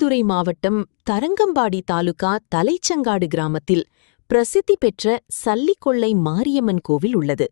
மயிலாடுதுறை மாவட்டம் தரங்கம்பாடி தாலுகா தலைச்சங்காடு கிராமத்தில் பிரசித்தி பெற்ற சல்லிக்கொள்ளை மாரியம்மன் கோவில் உள்ளது.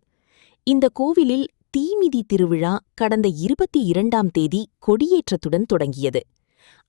இந்த கோவிலில் தீமிதி திருவிழா கடந்த 22ஆம் தேதி கொடியேற்றத்துடன் தொடங்கியது.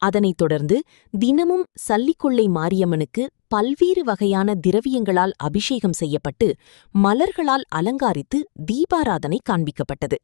அதனைத் தொடர்ந்து தினமும் சல்லிக்கொள்ளை மாரியம்மனுக்கு பல்வேறு வகையான திரவியங்களால் அபிஷேகம் செய்யப்பட்டு மலர்களால் அலங்காரித்து தீபாராதனை காண்பிக்கப்பட்டது.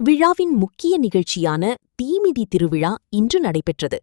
விழாவின் முக்கிய நிகழ்ச்சியான தீமிதி திருவிழா இன்று நடைபெற்றது.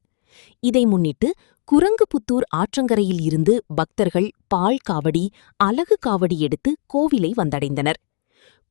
இதை முன்னிட்டு குரங்குபுத்தூர் ஆற்றங்கரையில் இருந்து பக்தர்கள் பால் காவடி, அலகு காவடி எடுத்து கோவிலை வந்தடைந்தனர்.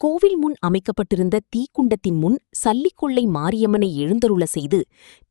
கோவில் முன் அமைக்கப்பட்டிருந்த தீக்குண்டத்தின் முன் சல்லிக்கொள்ளை மாரியம்மனை எழுந்தருள செய்து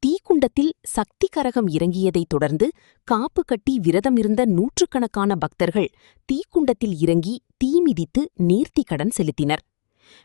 தீக்குண்டத்தில் சக்தி கரகம் இறங்கியதைத் தொடர்ந்து காப்பு கட்டி விரதமிருந்த நூற்றுக்கணக்கான பக்தர்கள் தீக்குண்டத்தில் இறங்கி தீமிதித்து நேர்த்திக்கடன் செலுத்தினர்.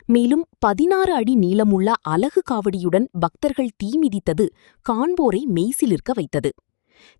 மேலும் 16 அடி நீளமுள்ள அலகு காவடியுடன் பக்தர்கள் தீமிதித்தது காண்போரை மெய்சிலிர்க்க வைத்தது.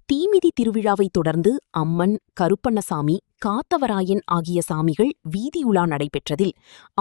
தீமிதி திருவிழாவைத் தொடர்ந்து அம்மன், கருப்பண்ணசாமி, காத்தவராயன் ஆகிய சாமிகள் வீதியுலா நடைபெற்றதில்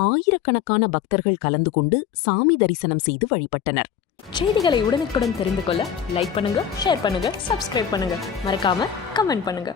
ஆயிரக்கணக்கான பக்தர்கள் கலந்து கொண்டு சாமி தரிசனம் செய்து வழிபட்டனர். செய்திகளை உடனுக்குடன் தெரிந்து கொள்ள லைக் பண்ணுங்க, ஷேர் பண்ணுங்க, சப்ஸ்கிரைப் பண்ணுங்க, மறக்காம கமெண்ட் பண்ணுங்க.